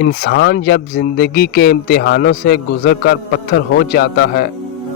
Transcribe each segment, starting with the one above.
انسان جب زندگی کے امتحانوں سے گزر کر پتھر ہو جاتا ہے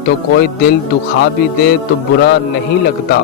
تو کوئی دل دکھا بھی دے تو برا نہیں لگتا۔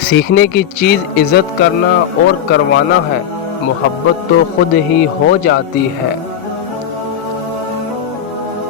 سیکھنے کی چیز عزت کرنا اور کروانا ہے، محبت تو خود ہی ہو جاتی ہے۔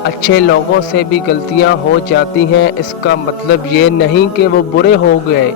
اچھے لوگوں سے بھی غلطیاں ہو جاتی ہیں، اس کا مطلب یہ نہیں کہ وہ برے ہو گئے،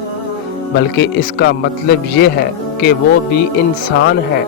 بلکہ اس کا مطلب یہ ہے کہ وہ بھی انسان ہیں۔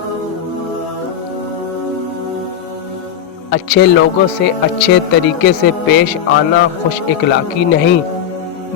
اچھے لوگوں سے اچھے طریقے سے پیش آنا خوش اخلاقی نہیں،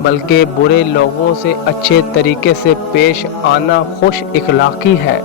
بلکہ برے لوگوں سے اچھے طریقے سے پیش آنا خوش اخلاقی ہے۔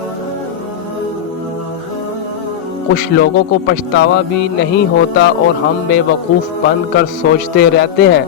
کچھ لوگوں کو پچھتاوا بھی نہیں ہوتا اور ہم بے وقوف بن کر سوچتے رہتے ہیں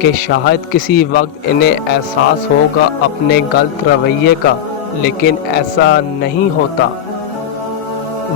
کہ شاید کسی وقت انہیں احساس ہوگا اپنے غلط رویے کا، لیکن ایسا نہیں ہوتا۔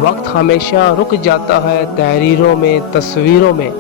وقت ہمیشہ رک جاتا ہے تحریروں میں، تصویروں میں،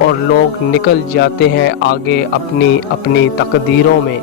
اور لوگ نکل جاتے ہیں آگے اپنی اپنی تقدیروں میں۔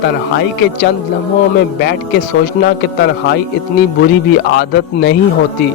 تنہائی کے چند لمحوں میں بیٹھ کے سوچنا کہ تنہائی اتنی بری بھی عادت نہیں ہوتی۔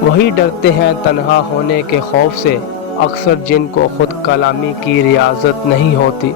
وہی ڈرتے ہیں تنہا ہونے کے خوف سے، اکثر جن کو خود کلامی کی ریاضت نہیں ہوتی۔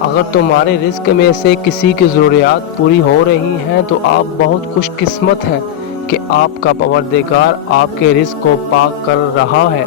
اگر تمہارے رزق میں سے کسی کی ضروریات پوری ہو رہی ہیں تو آپ بہت خوش قسمت ہیں کہ آپ کا پروردگار آپ کے رزق کو پاک کر رہا ہے۔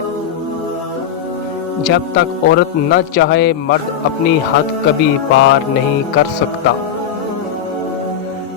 جب تک عورت نہ چاہے مرد اپنی حد کبھی پار نہیں کر سکتا۔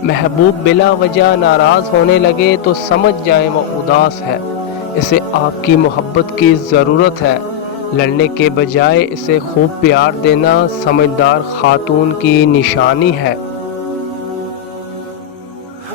محبوب بلا وجہ ناراض ہونے لگے تو سمجھ جائیں وہ اداس ہے، اسے آپ کی محبت کی ضرورت ہے۔ لڑنے کے بجائے اسے خوب پیار دینا سمجھدار خاتون کی نشانی ہے۔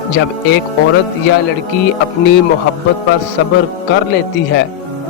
جب ایک عورت یا لڑکی اپنی محبت پر صبر کر لیتی ہے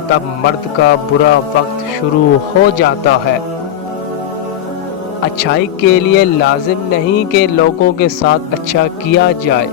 تب مرد کا برا وقت شروع ہو جاتا ہے۔ اچھائی کے لیے لازم نہیں کہ لوگوں کے ساتھ اچھا کیا جائے،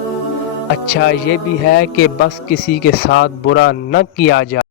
اچھا یہ بھی ہے کہ بس کسی کے ساتھ برا نہ کیا جائے۔